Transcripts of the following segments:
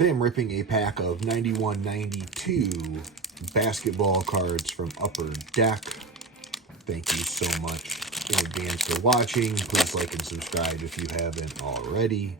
Today I'm ripping a pack of 91-92 basketball cards from Upper Deck. Thank you so much in advance for watching. Please like and subscribe if you haven't already.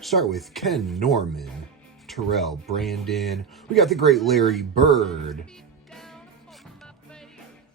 Start with Ken Norman, Terrell Brandon. We got the great Larry Bird,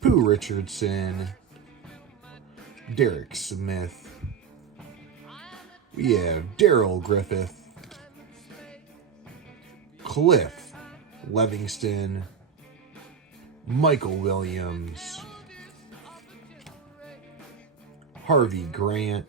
Pooh Richardson, Derek Smith. We have Daryl Griffith, Cliff Livingston, Michael Williams, Harvey Grant,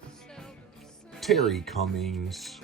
Terry Cummings,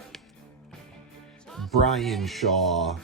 Brian Shaw,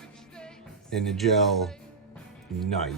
and Nigel Knight.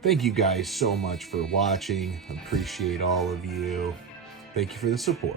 Thank you guys so much for watching. Appreciate all of you. Thank you for the support.